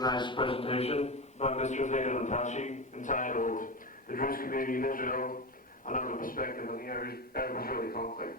nice presentation by Mr. Zayda Natashi entitled The Jewish Community in Israel, Another Perspective on the Arab-Israeli Conflict.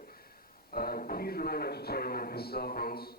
Please remember to turn off his cell phones.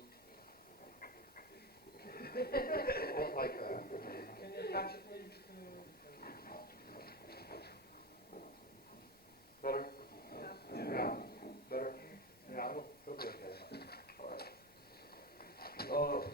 Like that. Can you touch it, please? Better? Yeah. Better? Yeah, it'll be okay.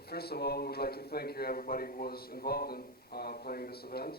First of all, we would like to thank you, everybody who was involved in planning this event.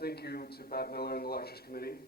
Thank you to Pat Miller and the Lectures Committee.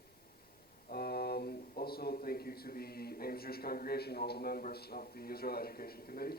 Also, thank you to the Ames Jewish Congregation and all the members of the Israel Education Committee.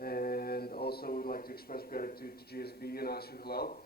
And also, we'd like to express gratitude to GSB and Ashu Hillel.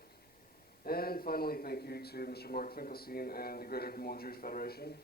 And finally, thank you to Mr. Mark Finkelstein and the Greater Des Moines Jewish Federation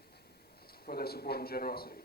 for their support and generosity.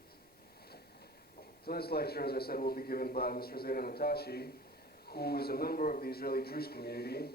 Tonight's lecture, as I said, will be given by Mr. Zayda Natashi, who is a member of the Israeli Jewish community.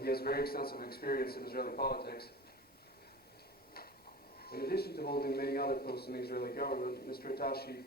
He has very extensive experience in Israeli politics. In addition to holding many other posts in the Israeli government, Mr. Natashi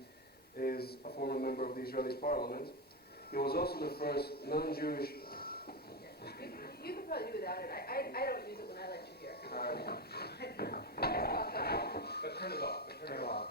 is a former member of the Israeli parliament. He was also the first non-Jewish... You can probably do without it. I don't use it when I lecture here. But turn it off. Turn it off.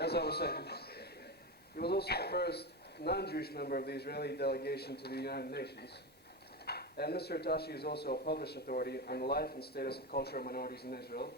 As I was saying, he was also the first non-Jewish member of the Israeli delegation to the United Nations. And Mr. Natashi is also a published authority on the life and status of cultural minorities in Israel.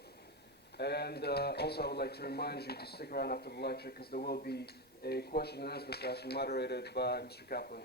And also I would like to remind you to stick around after the lecture because there will be a question and answer session moderated by Mr. Kaplan.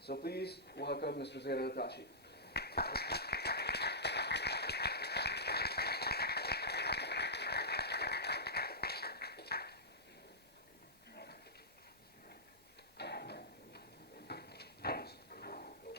So please welcome Mr. Zayda Natashi.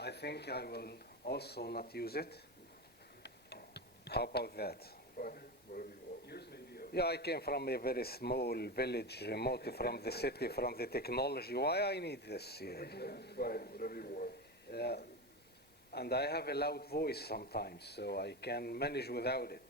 I think I will also not use it. How about that? Yours may be okay. Yeah, I came from a very small village, remote from the city, from the technology. Why I need this here? Fine, whatever you want. And I have a loud voice sometimes, so I can manage without it.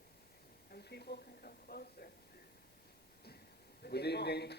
And people can come closer. Good evening,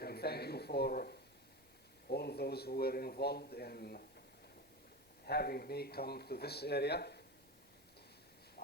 and thank you for all those who were involved in having me come to this area.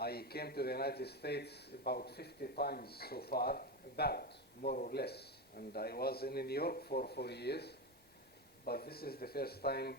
I came to the United States about 50 times so far, about, more or less. And I was in New York for 4 years, but this is the first time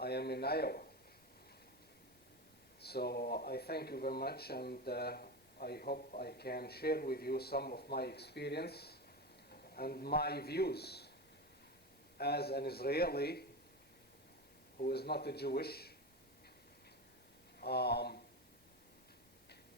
I am in Iowa. So I thank you very much, and I hope I can share with you some of my experience and my views as an Israeli who is not a Jewish,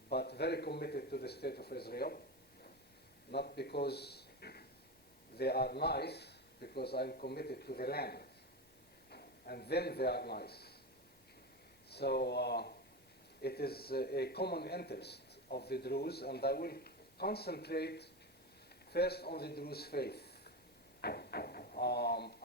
but very committed to the state of Israel, not because they are nice, because I'm committed to the land, and then they are nice. So it is a common interest of the Druze, and I will concentrate first on the Druze faith.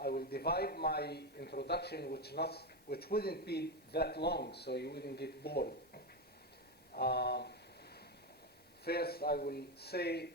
I will divide my introduction, which wouldn't be that long, so you wouldn't get bored. First, I will say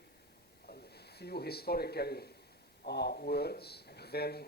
a few historical words, then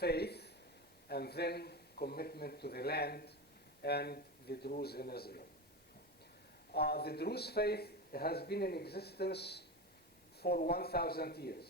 faith, and then commitment to the land and the Druze in Israel. The Druze faith has been in existence for 1,000 years.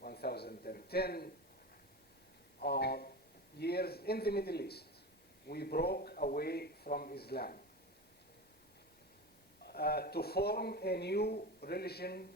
1,010 years in the Middle East. We broke away from Islam to form a new religion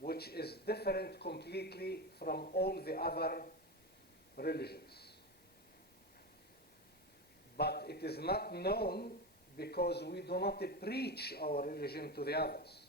which is different completely from all the other religions. But it is not known because we do not preach our religion to the others.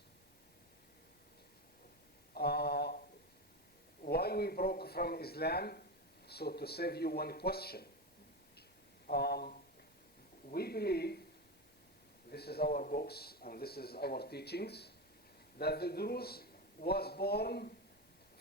Why we broke from Islam? So to save you one question, we believe, this is our books and this is our teachings, that the Druze was born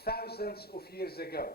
thousands of years ago.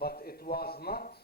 But it was not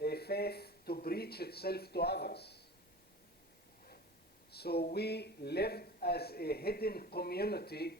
a faith to preach itself to others. So we lived as a hidden community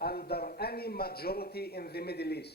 under any majority in the Middle East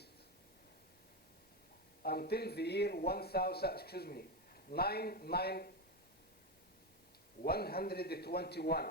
until the year 121.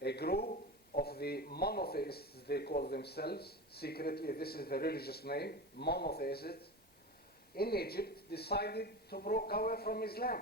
A group of the monotheists, they call themselves, secretly, this is the religious name, monotheists, in Egypt decided to break away from Islam.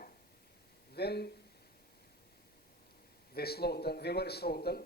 Then they were slaughtered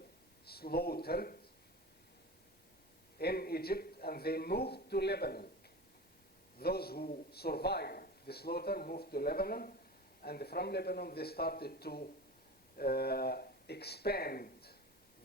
in Egypt, and they moved to Lebanon. Those who survived the slaughter moved to Lebanon, and from Lebanon they started to expand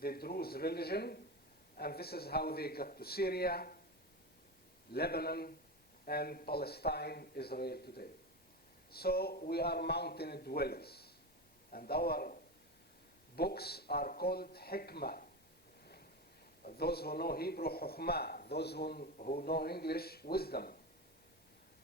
the Druze religion, and this is how they got to Syria, Lebanon, and Palestine, Israel today. So we are mountain dwellers, and our books are called Hikmah. Those who know Hebrew, Hukhmah. Those who know English, wisdom.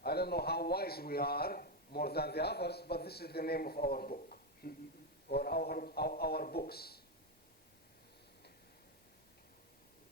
I don't know how wise we are more than the others, but this is the name of our book, or our books.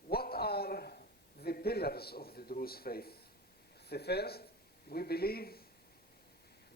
What are the pillars of the Druze faith? The first, we believe,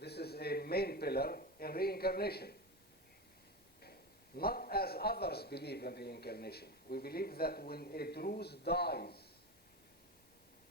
this is a main pillar, in reincarnation. Not as others believe in reincarnation. We believe that when a Druze dies,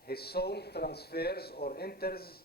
his soul transfers or enters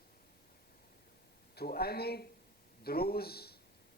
to any Druze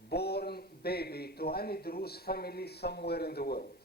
born baby, to any Druze family somewhere in the world.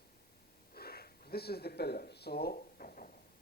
This is the pillar. So,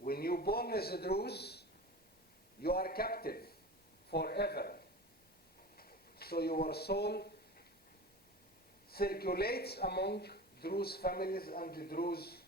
when you're born as a Druze, you are captive forever. So your soul circulates among Druze families and the Druze,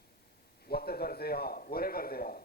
whatever they are, wherever they are.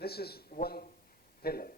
This is one pillar.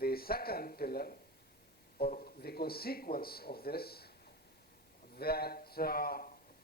The second pillar, or the consequence of this, that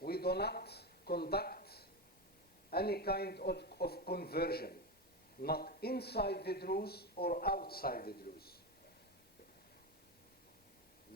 we do not conduct any kind of conversion, not inside the Druze or outside the Druze.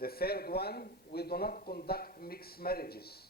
The third one, we do not conduct mixed marriages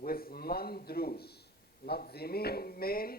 with non-Druze, not the male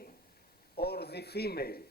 or the female.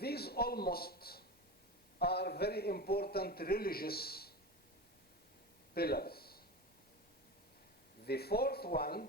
These almost are very important religious pillars. The fourth one,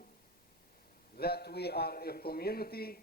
that we are a community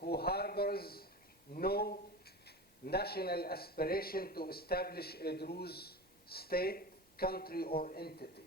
who harbors no national aspiration to establish a Druze state, country, or entity.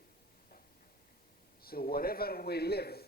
So wherever we live,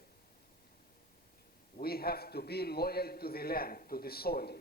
we have to be loyal to the land, to the soil.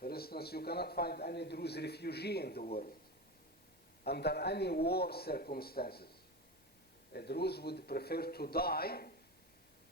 For instance, you cannot find any Druze refugee in the world under any war circumstances. A Druze would prefer to die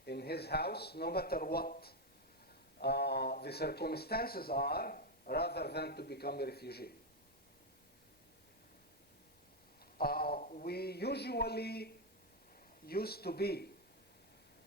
in his house, no matter what the circumstances are, rather than to become a refugee. We usually used to be,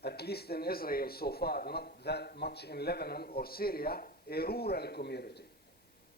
at least in Israel so far, not that much in Lebanon or Syria, a rural community.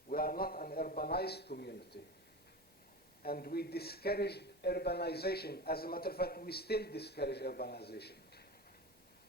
We are not an urbanized community. And we discouraged urbanization. As a matter of fact, we still discourage urbanization.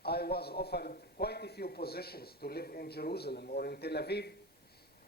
I was offered quite a few positions to live in Jerusalem or in Tel Aviv.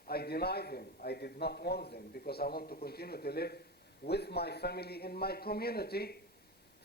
I denied them. I did not want them because I want to continue to live with my family in my community,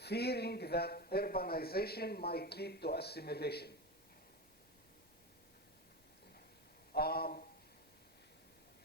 fearing that urbanization might lead to assimilation.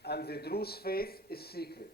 And the Druze faith is secret.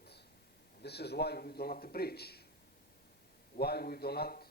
This is why we do not preach, why we do not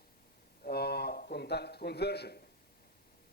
conduct conversion,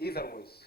either ways.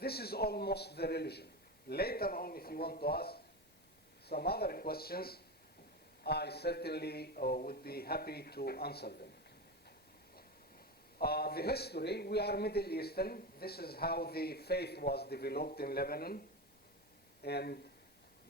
This is almost the religion. Later on, if you want to ask some other questions, I certainly would be happy to answer them. The history, we are Middle Eastern. This is how the faith was developed in Lebanon. And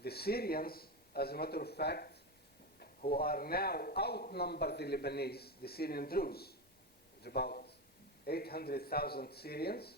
the Syrians, as a matter of fact, who are now outnumber the Lebanese, the Syrian Druze, it's about 800,000 Syrians.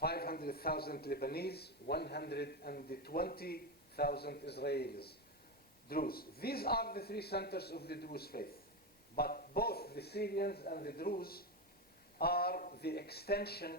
500,000 Lebanese, 120,000 Israelis, Druze. These are the three centers of the Druze faith. But both the Syrians and the Druze are the extension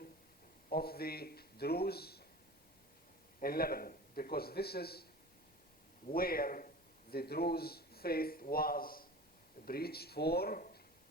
of the Druze in Lebanon, because this is where the Druze faith was breached for,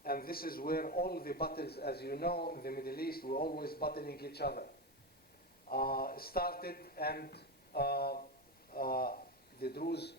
and this is where all the battles, as you know, in the Middle East, we're always battling each other, started, and the Druze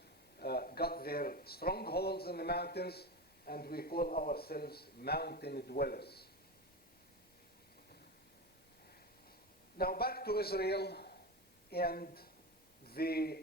got their strongholds in the mountains, and we call ourselves mountain dwellers. Now back to Israel and the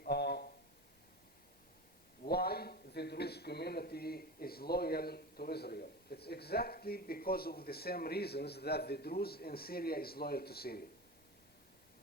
why the Druze community is loyal to Israel. It's exactly because of the same reasons that the Druze in Syria is loyal to Syria,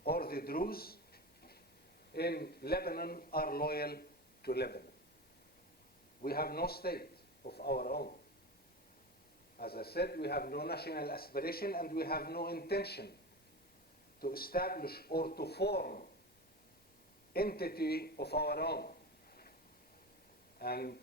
or the Druze in Lebanon are loyal to Lebanon. We have no state of our own. As I said, we have no national aspiration, and we have no intention to establish or to form entity of our own. And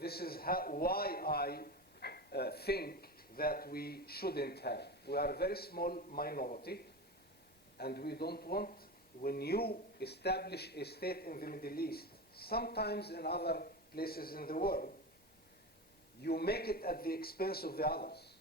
this is why I think that we shouldn't have. We are a very small minority, and we don't want, when you establish a state in the Middle East, sometimes in other places in the world, you make it at the expense of the others.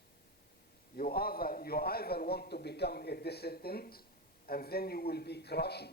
You either want to become a dissident, and then you will be crushed,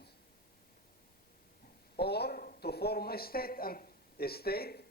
or to form a state, and a state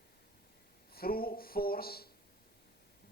through force,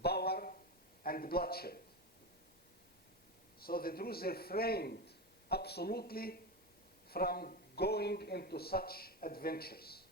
power, and bloodshed. So the Druze refrained absolutely from going into such adventures.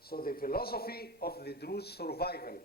So the philosophy of the Druze survival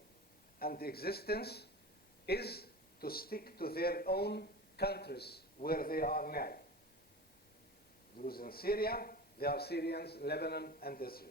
and existence is to stick to their own countries where they are now. Druze in Syria, they are Syrians, Lebanon, and Israel.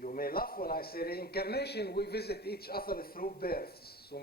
You may laugh when I say reincarnation. We visit each other through births. So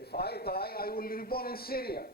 if I die, I will be reborn in Syria,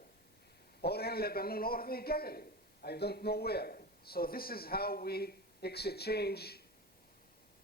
or in Lebanon, or in Galilee. I don't know where. So this is how we exchange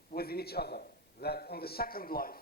with each other, that in the second life,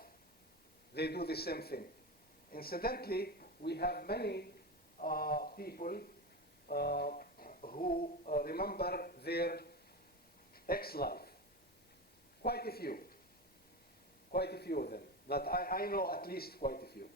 they do the same thing. Incidentally, we have many people who remember their ex-life. Quite a few of them. But I know at least quite a few.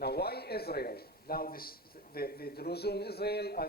Now, why Israel? Now, the Druze in Israel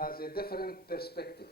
as a different perspective.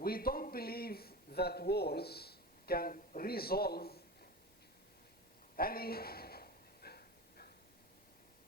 We don't believe that wars can resolve any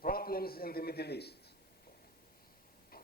problems in the Middle East.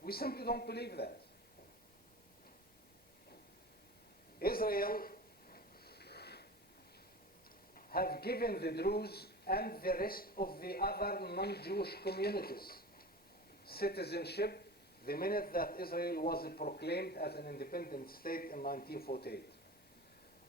We simply don't believe that. Israel have given the Druze and the rest of the other non-Jewish communities citizenship the minute that Israel was proclaimed as an independent state in 1948.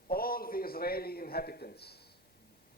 All the Israeli inhabitants,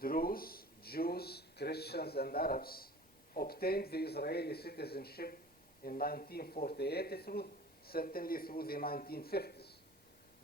Druze, Jews, Christians, and Arabs, obtained the Israeli citizenship in 1948, certainly through the 1950s.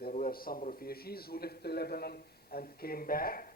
There were some refugees who left Lebanon and came back,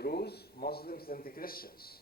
Druze, Muslims, and the Christians.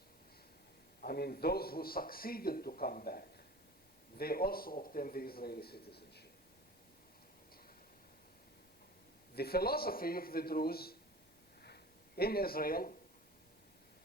I mean, those who succeeded to come back, they also obtained the Israeli citizenship. The philosophy of the Druze in Israel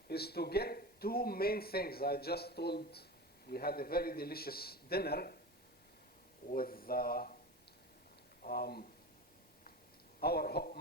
is to get two main things. I just told, we had a very delicious dinner with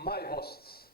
my hosts,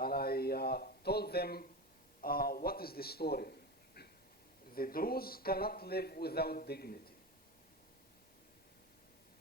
and I told them what is the story. The Druze cannot live without dignity.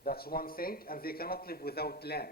That's one thing, and they cannot live without land.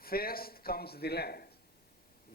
First comes the land.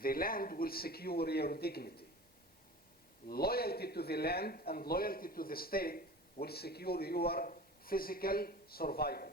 The land will secure your dignity. Loyalty to the land and loyalty to the state will secure your physical survival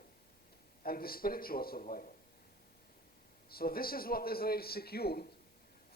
and the spiritual survival. So this is what Israel secured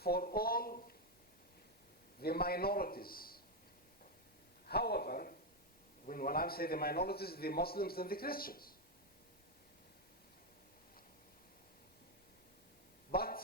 for all the minorities. However, when I say the minorities, the Muslims and the Christians. But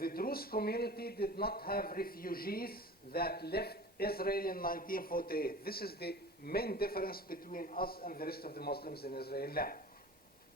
the Druze community did not have refugees that left Israel in 1948. This is the main difference between us and the rest of the Muslims in Israel now,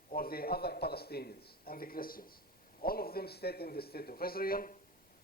or the other Palestinians and the Christians. All of them stayed in the state of Israel,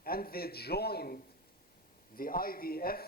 and they joined the IDF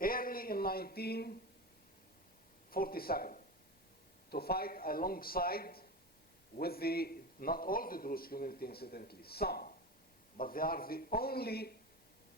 early in 1947 to fight alongside with the, not all the Druze community incidentally, some, but they are the only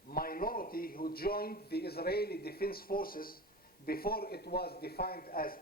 minority who joined the Israeli Defense Forces before it was defined as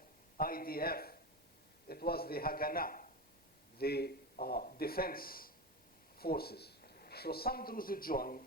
IDF. It was the Haganah, the defense forces. So some Druze joined,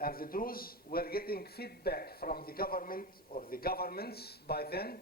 and the Druze were getting feedback from the government or the governments by then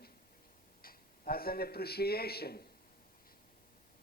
as an appreciation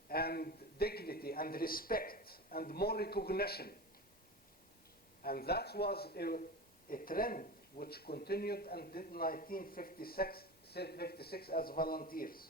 and dignity and respect and more recognition. And that was a trend which continued until 1956 as volunteers.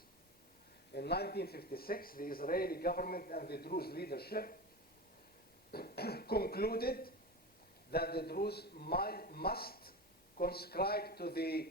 In 1956, the Israeli government and the Druze leadership concluded that the Druze must conscribe to the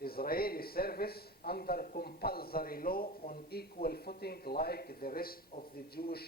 Israeli service under compulsory law on equal footing like the rest of the Jewish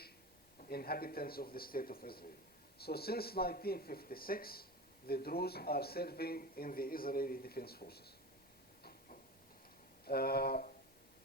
inhabitants of the state of Israel. So since 1956, the Druze are serving in the Israeli Defense Forces.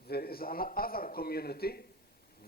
There is another community,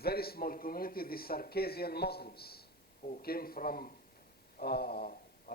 very small community, the Circassian Muslims, who came from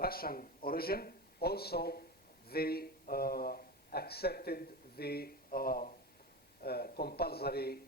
Russian origin. Also, they accepted the compulsory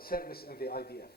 service in the IDF,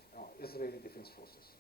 Israeli Defense Forces.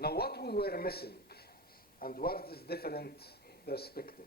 Now, what we were missing, and what is different perspective.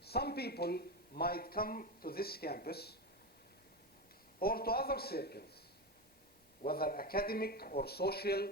Some people might come to this campus or to other circles, whether academic or social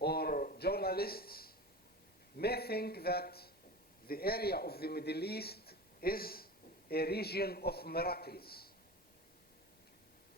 or journalists, may think that the area of the Middle East is a region of miracles.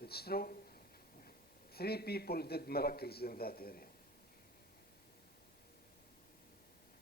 It's true. 3 people did miracles in that area.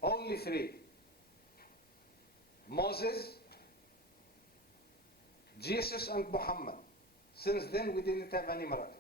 Only 3. Moses, Jesus, and Muhammad. Since then, we didn't have any miracle.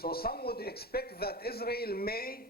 So some would expect that Israel may,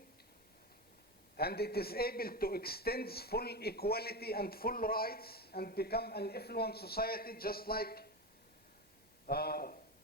and it is able to extend full equality and full rights and become an affluent society just like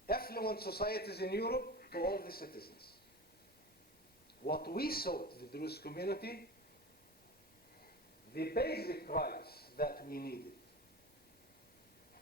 affluent societies in Europe to all the citizens. What we saw, the Druze community, the basic rights that we needed,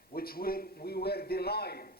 which we were denied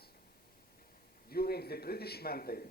during the British mandate.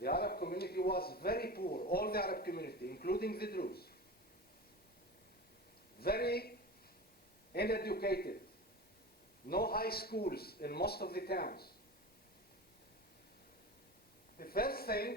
The Arab community was very poor, all the Arab community, including the Druze. Very uneducated, no high schools in most of the towns. The first thing,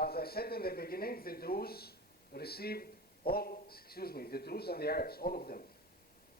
as I said in the beginning, the Druze received the Druze and the Arabs, all of them,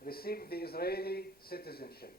received the Israeli citizenship.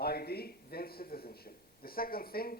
ID, then citizenship. The second thing,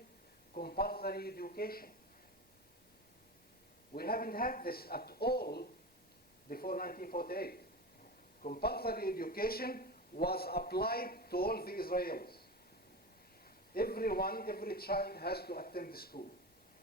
compulsory education. We haven't had this at all before 1948. Compulsory education was applied to all the Israelis. Every child has to attend the school.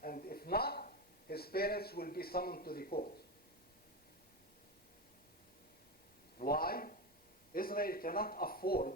And if not, his parents will be summoned to the court. Why? Israel cannot afford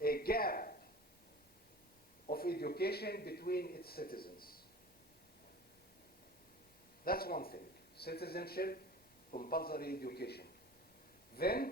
a gap of education between its citizens. That's one thing. Citizenship, compulsory education. Then,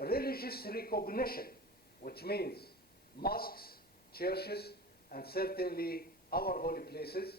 religious recognition, which means mosques, churches, and certainly our holy places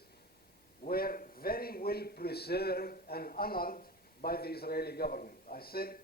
were very well preserved and honored by the Israeli government. I said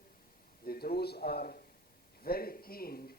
the Druze are very keen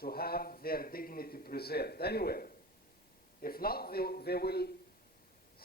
to have their dignity preserved anywhere. If not, they will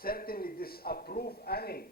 certainly disapprove any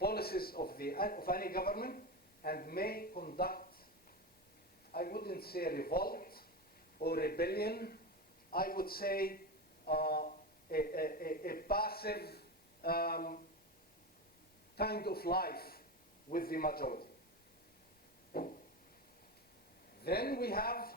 policies of any government and may conduct, I wouldn't say revolt or rebellion, I would say a passive kind of life with the majority. Then we have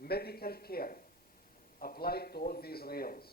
medical care applied to all the Israelis.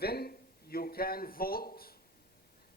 Then you can vote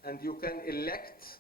and you can elect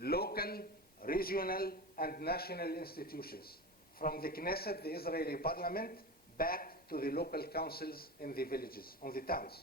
local, regional, and national institutions, from the Knesset, the Israeli parliament, back to the local councils in the villages, on the towns.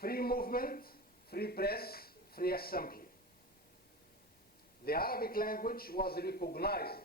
Free movement, free press, free assembly. The Arabic language was recognized.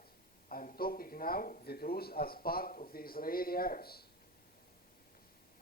I'm talking now the Druze as part of the Israeli Arabs.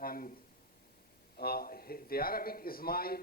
And the Arabic is my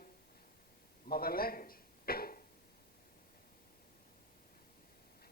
mother language.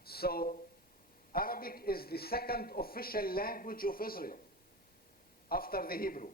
So Arabic is the second official language of Israel after the Hebrew,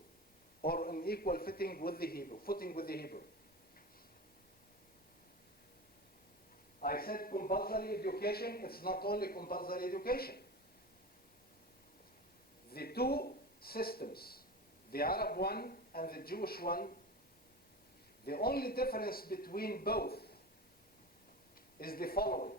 or on equal footing with the Hebrew. I said compulsory education, it's not only compulsory education. The two systems, the Arab one and the Jewish one, the only difference between both is the following: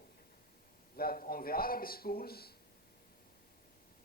that on the Arab schools,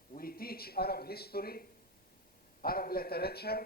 we teach Arab history, Arab literature,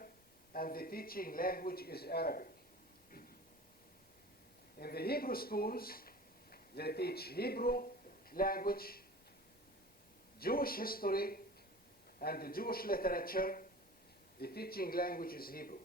and the teaching language is Arabic. In the Hebrew schools, they teach Hebrew language, Jewish history, and the Jewish literature. The teaching language is Hebrew.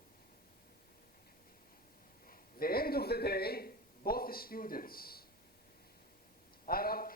The end of the day, both students, Arab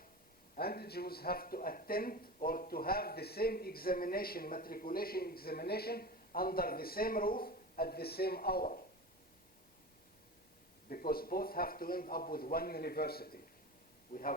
and the Jews, have to attend or to have the same examination, matriculation examination, under the same roof at the same hour. Because both have to end up with one university. We have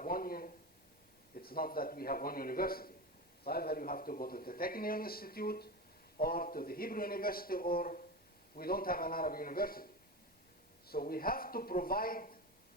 it's not that we have one university. It's either you have to go to the Technion Institute or to the Hebrew University, or we don't have an Arab university. So we have to provide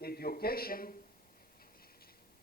education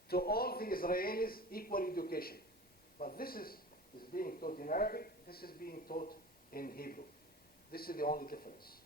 to all the Israelis, equal education. But this is being taught in Arabic, this is being taught in Hebrew. This is the only difference.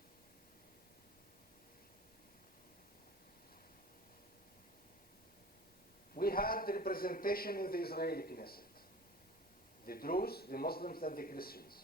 We had the representation in the Israeli Knesset, the Druze, the Muslims, and the Christians.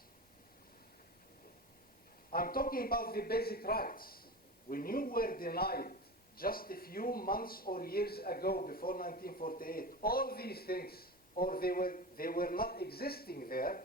I'm talking about the basic rights. When you were denied just a few months or years ago, before 1948, all these things, or they were not existing there,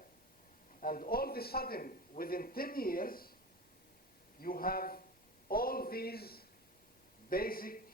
and all of a sudden, within 10 years, you have all these basic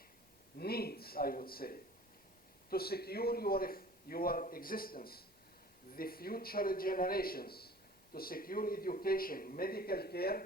needs, I would say, to secure your existence, the future generations, to secure education, medical care.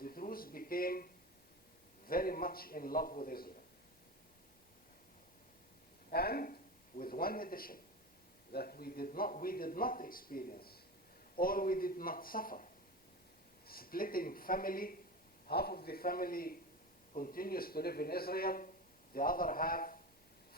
The Druze became very much in love with Israel. And with one addition, that we did not experience, or we did not suffer, splitting family. Half of the family continues to live in Israel, the other half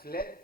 fled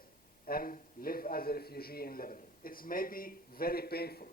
and live as a refugee in Lebanon. It's maybe very painful.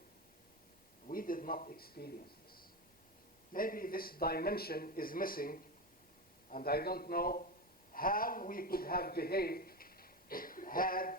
We did not experience this. Maybe this dimension is missing, and I don't know how we could have behaved had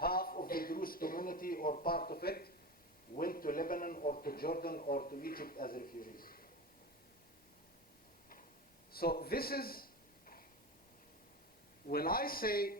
half of the Druze community or part of it went to Lebanon or to Jordan or to Egypt as refugees. So this is, when I say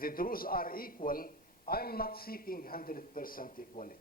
the Druze are equal, I'm not seeking 100% equality.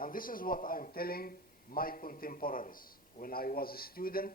And this is what I'm telling my contemporaries. When I was a student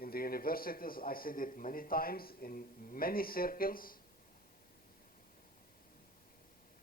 in the universities, I said it many times in many circles,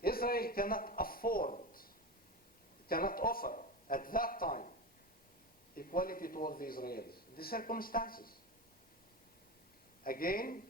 Israel cannot offer at that time equality to all the Israelis. The circumstances. Again,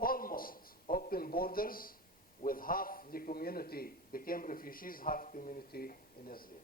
almost open borders with half the community became refugees, half community in Israel.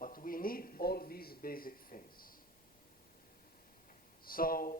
But we need all these basic things. So,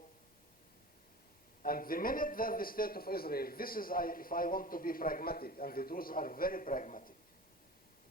and the minute that the state of Israel, if I want to be pragmatic, and the Druze are very pragmatic,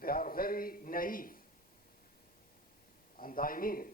they are very naive, and I mean it,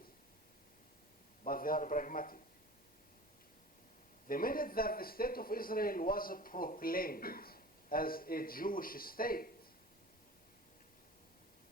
but they are pragmatic. The minute that the state of Israel was proclaimed as a Jewish state,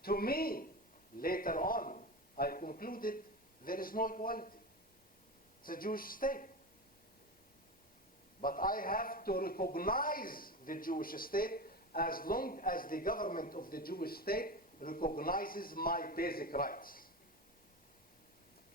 to me, later on, I concluded there is no equality. It's a Jewish state. But I have to recognize the Jewish state as long as the government of the Jewish state recognizes my basic rights.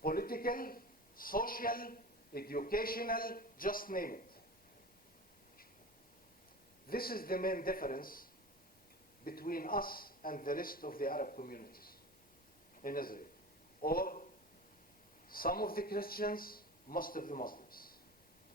Political, social, educational, just name it. This is the main difference between us and the rest of the Arab communities in Israel, or some of the Christians, most of the Muslims.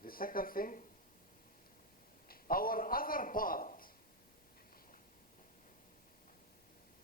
The second thing, our other part,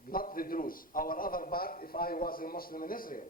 not the Druze, our other part, if I was a Muslim in Israel,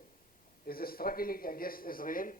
is struggling against Israel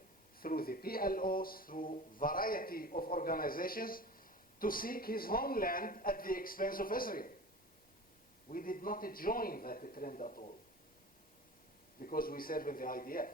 through the PLOs, through variety of organizations, to seek his homeland at the expense of Israel. We did not join that trend at all, because we serve in the IDF.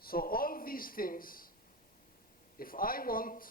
So all these things, if I want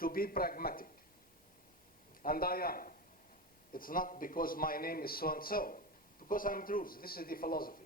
to be pragmatic, and I am, it's not because my name is so-and-so, because I'm Druze. This is the philosophy.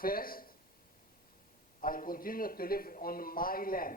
First, I continue to live on my land.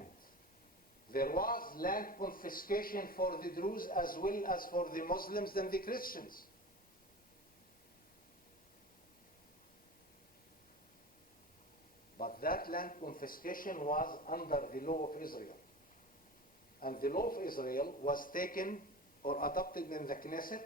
There was land confiscation for the Druze as well as for the Muslims and the Christians. But that land confiscation was under the law of Israel. And the law of Israel was taken or adopted in the Knesset,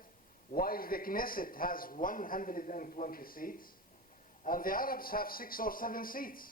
while the Knesset has 120 seats, and the Arabs have 6 or 7 seats.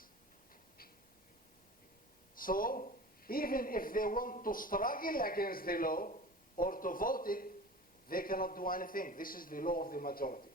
So, even if they want to struggle against the law or to vote it, they cannot do anything. This is the law of the majority.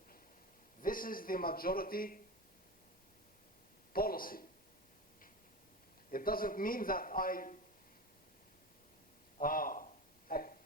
This is the majority policy. It doesn't mean that I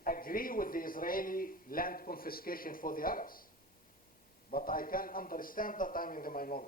agree with the Israeli land confiscation for the Arabs, but I can understand that I'm in the minority.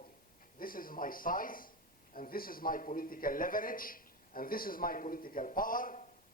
This is my size, and this is my political leverage, and this is my political power,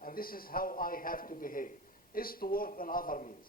and this is how I have to behave, is to work on other means.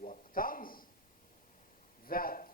What comes that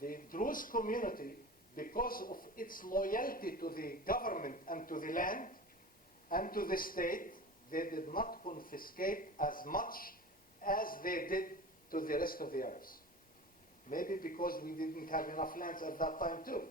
the Druze community, because of its loyalty to the government and to the land and to the state, they did not confiscate as much as they did to the rest of the Arabs. Maybe because we didn't have enough lands at that time too.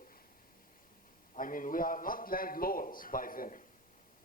I mean, we are not landlords by then.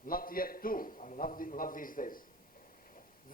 Not yet too, and not these days.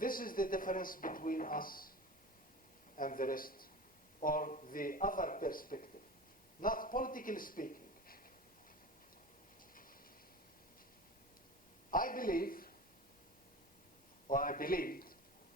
This is the difference between us and the rest, or the other perspective. Not politically speaking. I believed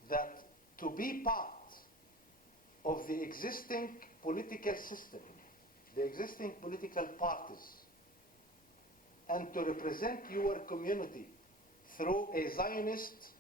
that to be part of the existing political system, the existing political parties, and to represent your community through a Zionist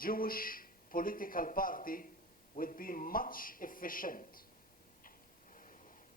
Jewish political party would be much efficient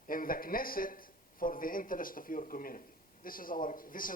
in the Knesset for the interest of your community. This is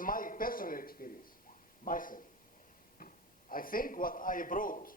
my personal experience, myself. I think what I brought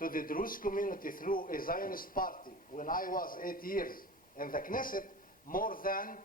to the Druze community through a Zionist party when I was 8 years in the Knesset, more than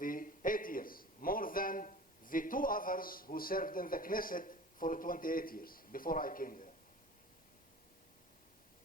the 8 years, more than the 2 others who served in the Knesset for 28 years before I came there.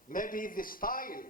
Maybe the style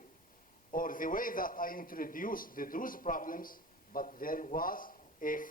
or the way that I introduced the Druze problems, but there was a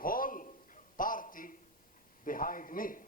whole party behind me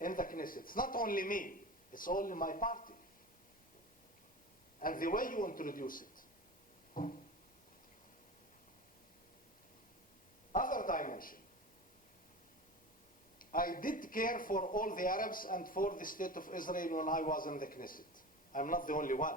in the Knesset. It's not only me, it's only my party. And the way you introduce it. Other dimension. I did care for all the Arabs and for the state of Israel when I was in the Knesset. I'm not the only one.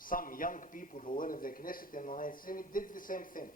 Some young people who were in the Knesset in the 1970s did the same thing,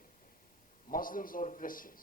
Muslims or Christians.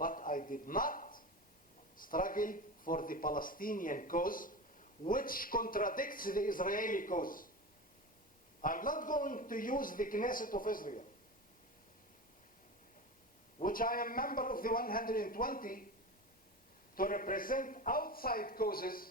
But I did not struggle for the Palestinian cause, which contradicts the Israeli cause. I'm not going to use the Knesset of Israel, which I am member of the 120, to represent outside causes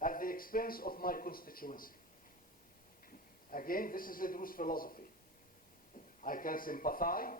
at the expense of my constituency. Again, this is the Druze philosophy. I can sympathize.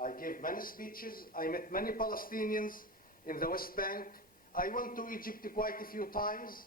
I gave many speeches. I met many Palestinians in the West Bank. I went to Egypt quite a few times,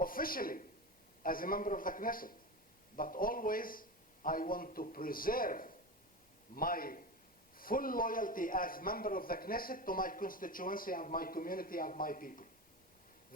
officially, as a member of the Knesset. But always, I want to preserve my full loyalty as member of the Knesset to my constituency and my community and my people.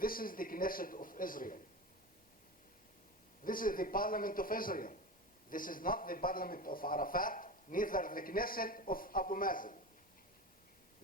This is the Knesset of Israel. This is the Parliament of Israel. This is not the Parliament of Arafat, neither the Knesset of Abu Mazen,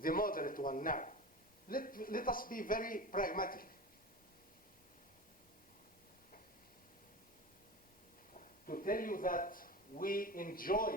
the moderate one now. Let us be very pragmatic. To tell you that we enjoy,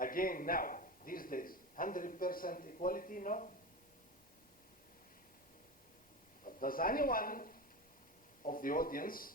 again now, these days, 100% equality, no? But does anyone of the audience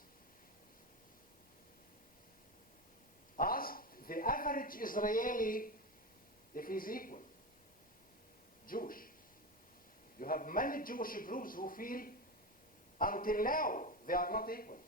ask the average Israeli if he's equal? Jewish. You have many Jewish groups who feel until now they are not equal.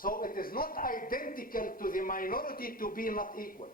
So it is not identical to the minority to be not equal.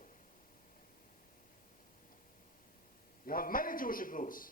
You have many Jewish groups.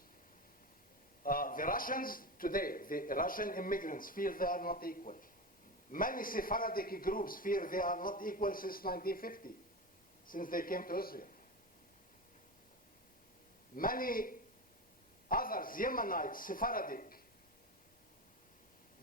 The Russians today, the Russian immigrants feel they are not equal. Many Sephardic groups feel they are not equal since 1950, since they came to Israel. Many others, Yemenites, Sephardic,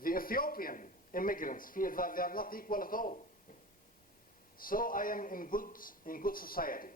the Ethiopian immigrants feel that they are not equal at all. So I am in good society.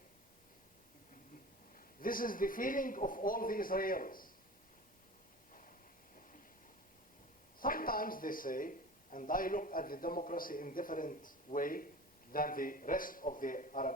This is the feeling of all the Israelis. Sometimes they say, and I look at the democracy in different way than the rest of the Arab.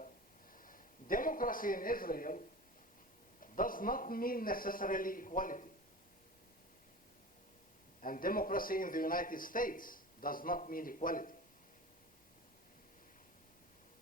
Democracy in Israel does not mean necessarily equality. And democracy in the United States does not mean equality.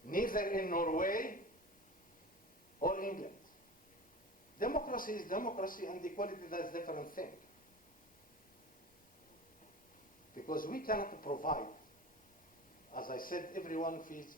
Neither in Norway or England. Democracy is democracy and equality is a different thing. Because we cannot provide, as I said, everyone feels,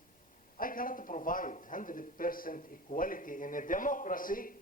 I cannot provide 100% equality in a democracy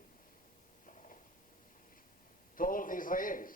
to all the Israelis.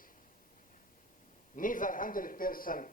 Neither 100%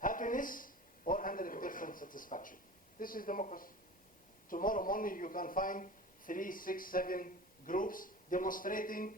happiness or 100% satisfaction. This is democracy. Tomorrow morning you can find 3, 6, 7 groups demonstrating,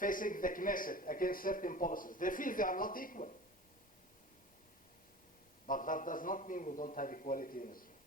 facing the Knesset against certain policies. They feel they are not equal. But that does not mean we don't have equality in Israel.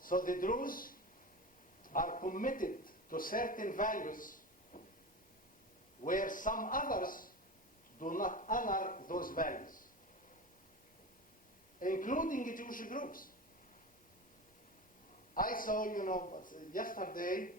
So the Druze are committed to certain values where some others do not honor those values, including Jewish groups. I saw, yesterday,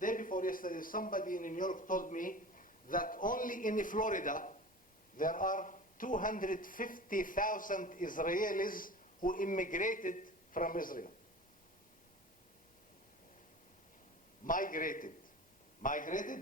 day before yesterday, somebody in New York told me that only in Florida there are 250,000 Israelis who immigrated from Israel. Migrated,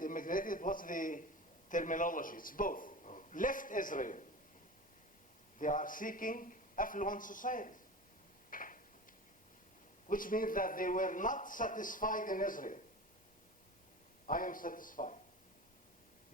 immigrated, what's the terminology? It's both. Left Israel. They are seeking affluent societies, which means that they were not satisfied in Israel. I am satisfied.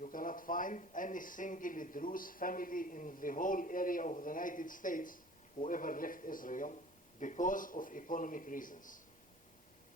You cannot find any single Druze family in the whole area of the United States who ever left Israel because of economic reasons.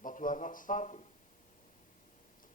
But we are not starving.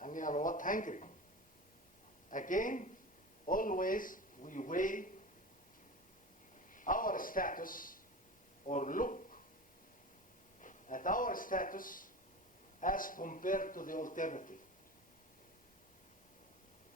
And we are not hungry. Again, always we weigh our status or look at our status as compared to the alternative.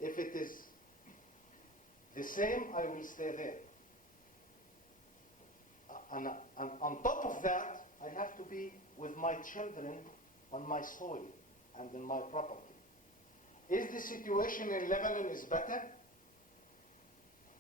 If it is the same, I will stay there. And on top of that, I have to be with my children on my soil and in my property. Is the situation in Lebanon is better?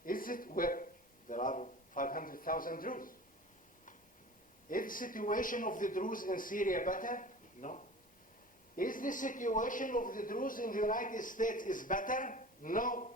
Is it where there are 500,000 Druze? Is the situation of the Druze in Syria better? No. Is the situation of the Druze in the United States is better? No.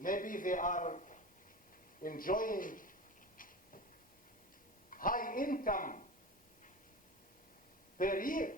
Maybe they are enjoying high income per year,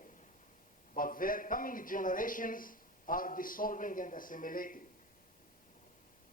but their coming generations are dissolving and assimilating.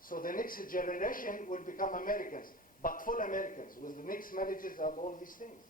So the next generation will become Americans, but full Americans, with the mixed marriages and all these things.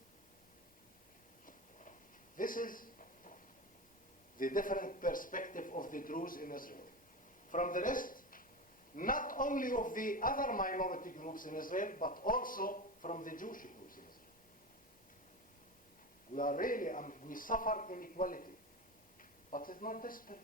This is the different perspective of the Druze in Israel. From the rest, not only of the other minority groups in Israel, but also from the Jewish groups in Israel. We are really, we suffer inequality, but it's not desperate.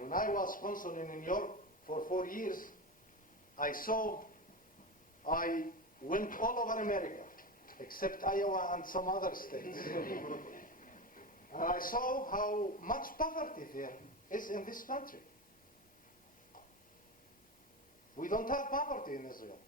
When I was consul in New York for 4 years, I went all over America, except Iowa and some other states. And I saw how much poverty there is in this country. We don't have poverty in Israel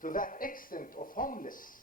to that extent of homeless,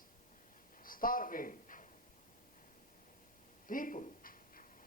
starving people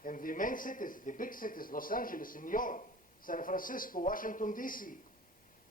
in the main cities, the big cities, Los Angeles, New York, San Francisco, Washington, D.C.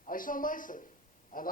I saw myself. And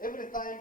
every time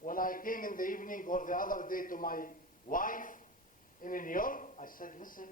when I came in the evening or the other day to my wife in New York, I said, listen,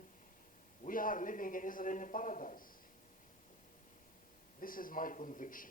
we are living in Israel in a paradise. This is my conviction.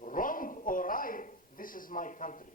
Wrong or right, this is my country.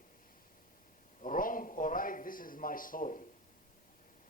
Wrong or right, this is my soil.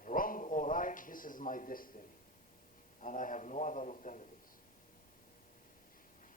Wrong or right, this is my destiny. And I have no other alternatives.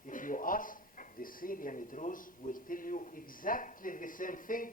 If you ask the Syrian Druze, will tell you exactly the same thing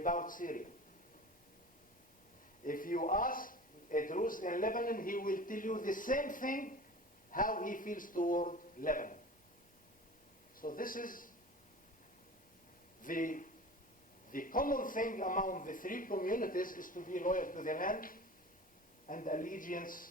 about Syria. If you ask a Druze in Lebanon, he will tell you the same thing, how he feels toward Lebanon. So this is the common thing among the three communities is to be loyal to the land and allegiance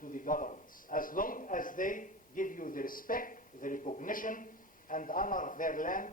to the governments, as long as they give you the respect, the recognition, and honor their land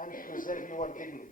and preserve your dignity.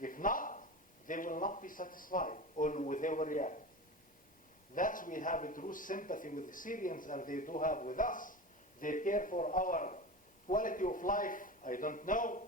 If not, they will not be satisfied, or they will react. That's we have a true sympathy with the Syrians, and they do have with us. They care for our quality of life, I don't know,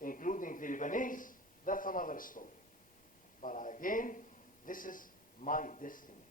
including the Lebanese. That's another story. But again, this is my destiny.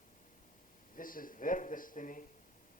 This is their destiny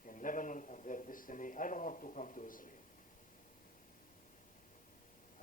in Lebanon and their destiny. I don't want to come to Israel.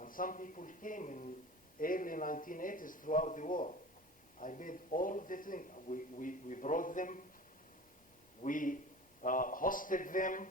And some people came in early 1980s throughout the war. I did all the things. We brought them, we hosted them,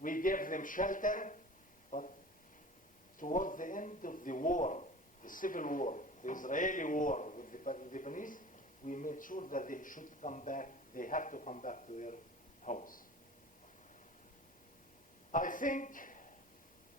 we gave them shelter, but towards the end of the war, the civil war, the Israeli war with the Lebanese, we made sure that they should come back, they have to come back to their homes. I think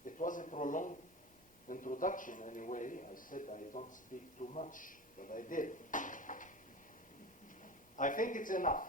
it was a prolonged introduction anyway. I said I don't speak too much, but I did. I think it's enough.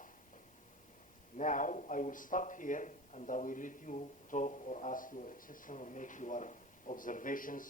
Now I will stop here and I will let you talk or ask your question or make your observations.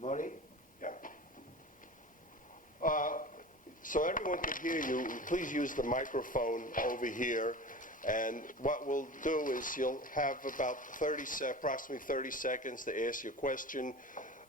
Murray? Yeah. So everyone can hear you, please use the microphone over here. And what we'll do is you'll have about approximately 30 seconds to ask your question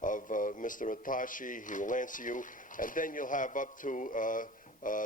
of Mr. Atashi. He will answer you. And then you'll have up to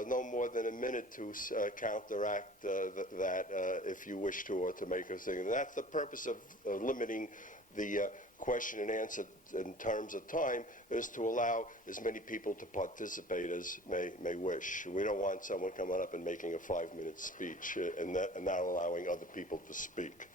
no more than a minute to counteract that if you wish to, or to make a thing. And that's the purpose of limiting the question and answer in terms of time, is to allow as many people to participate as may wish. We don't want someone coming up and making a 5-minute speech and not allowing other people to speak.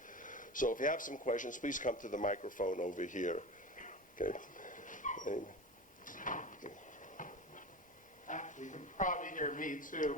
So if you have some questions, please come to the microphone over here. Okay. You can probably hear me too.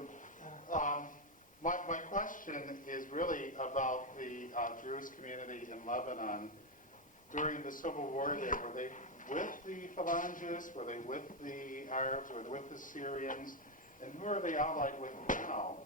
My question is really about the Druze community in Lebanon. During the civil war there, were they with the Phalangists? Were they with the Arabs? Were they with the Syrians? And who are they allied with now?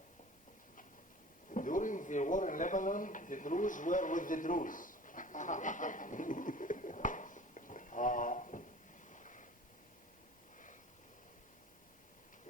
During the war in Lebanon, the Druze were with the Druze.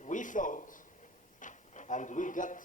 We thought, and we got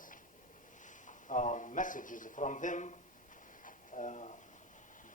messages from them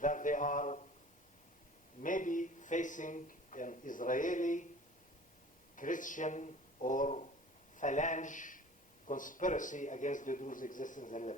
that they are maybe facing an Israeli, Christian, or Phalange conspiracy against the Druze existence in Lebanon.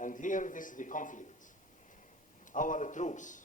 And here this is the conflict. Our troops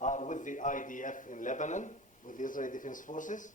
are with the IDF in Lebanon, with the Israeli Defense Forces,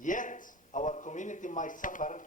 yet our community might suffer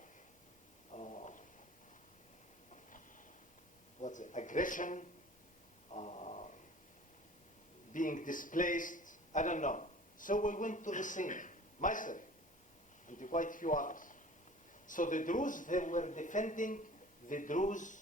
aggression, being displaced, I don't know. So we went to the scene, myself, and quite a few others. So the Druze, they were defending the Druze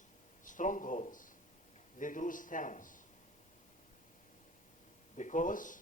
strongholds, the Druze towns, because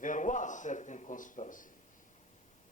there was certain conspiracy,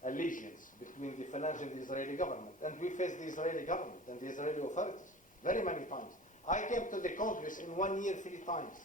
allegiance between the Phalange and the Israeli government, and we faced the Israeli government and the Israeli authorities very many times. I came to the Congress in 1 year 3 times,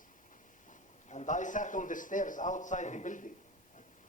and I sat on the stairs outside the building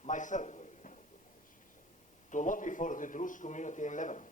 myself to lobby for the Druze community in Lebanon.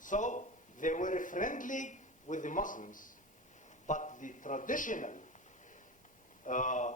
So they were friendly with the Muslims, but the traditional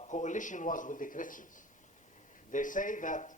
coalition was with the Christians. They say that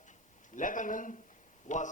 Lebanon was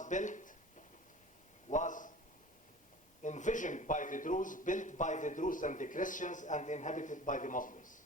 envisioned by the Druze, built by the Druze and the Christians, and inhabited by the Muslims.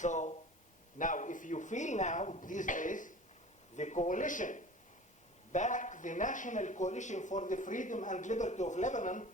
So now, if you feel now, these days, the coalition, the National Coalition for the Freedom and Liberty of Lebanon,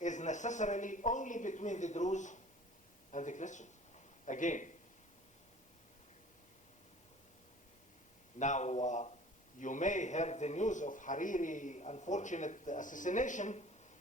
is necessarily only between the Druze and the Christians. Again. Now, you may heard the news of Hariri unfortunate assassination.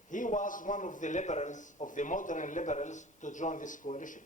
He was one of the liberals, of the modern liberals, to join this coalition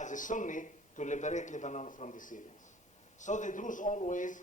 as a Sunni to liberate Lebanon from the Syrians. So the Druze always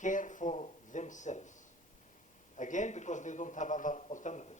care for themselves. Again, because they don't have other alternatives.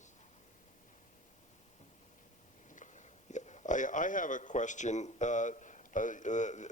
I have a question.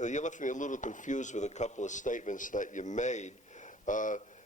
You left me a little confused with a couple of statements that you made.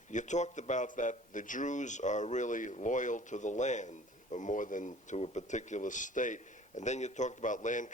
You talked about that the Druze are really loyal to the land more than to a particular state. And then you talked about land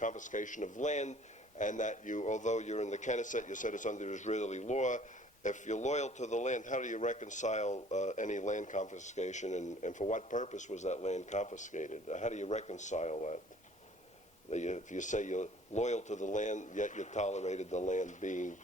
confiscation of land, and that you, although you're in the Knesset, you said it's under Israeli law. If you're loyal to the land, how do you reconcile any land confiscation, and for what purpose was that land confiscated? How do you reconcile that? If you say you're loyal to the land, yet you tolerated the land being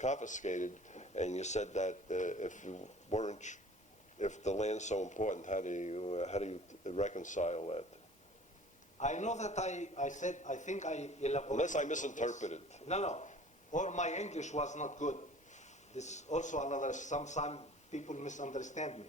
confiscated, and you said that if the land's so important, how do you reconcile that? I know that I said, I think I elaborated. Unless I misinterpreted. No, or my English was not good. This also another, some people misunderstand me.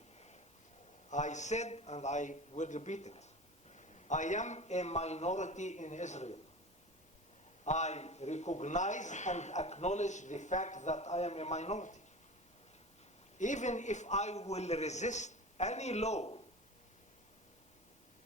I said, and I will repeat it, I am a minority in Israel. I recognize and acknowledge the fact that I am a minority. Even if I will resist any law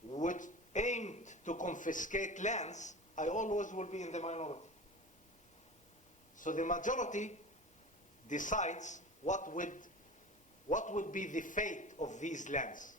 which aimed to confiscate lands, I always will be in the minority. So the majority decides what would be the fate of these lands.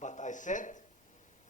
But I said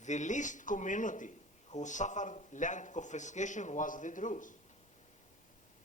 the least community who suffered land confiscation was the Druze.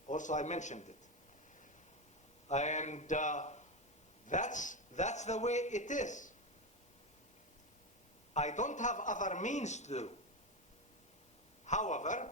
Also, I mentioned it. And that's the way it is. I don't have other means to do. However,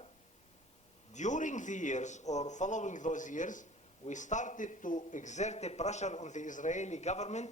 during the years or following those years, we started to exert a pressure on the Israeli government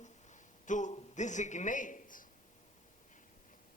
to designate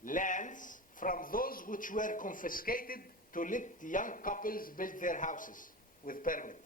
lands from those which were confiscated to let young couples build their houses with permit.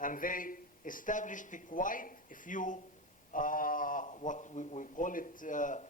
And they established quite a few what we call it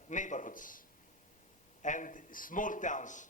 neighborhoods and small towns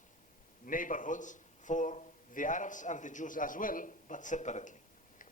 neighborhoods for the Arabs and the Jews as well, but separately.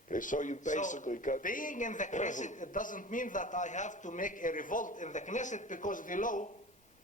Okay, so you basically So got, being in the Knesset, it doesn't mean that I have to make a revolt in the Knesset because the law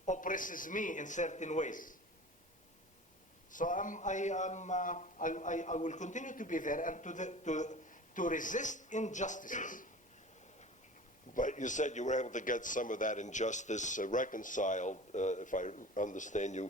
oppresses me in certain ways. So I will continue to be there and to resist injustices. but you said you were able to get some of that injustice reconciled, if I understand you,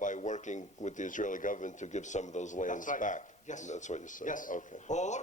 by working with the Israeli government to give some of those lands That's right. back. Yes. That's what you said? Yes. Okay. Or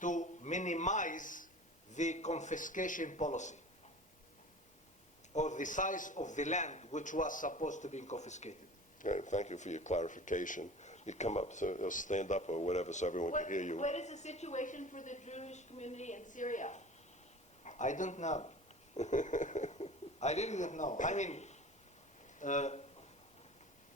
to minimize the confiscation policy or the size of the land which was supposed to be confiscated. Thank you for your clarification. You come up, so stand up or whatever, so everyone can hear you. What is the situation for the Jewish community in Syria? I don't know. I really don't know. I mean,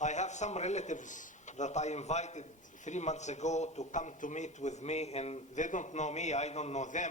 I have some relatives that I invited 3 months ago to come to meet with me, and they don't know me, I don't know them.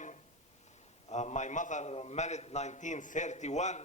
My mother married 1931.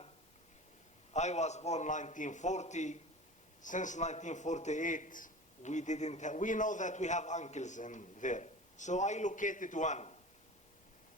I was born 1940. Since 1948, we know that we have uncles in there. So I located one.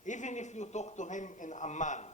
Even if you talk to him in Amman,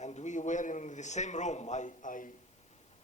and we were in the same room,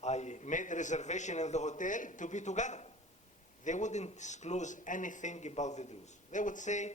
I made a reservation in the hotel to be together. They wouldn't disclose anything about the Jews. They would say,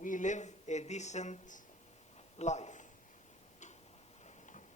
we live a decent life.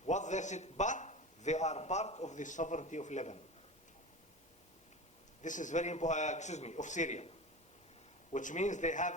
What they said, but they are part of the sovereignty of Lebanon. This is very important, of Syria, which means they have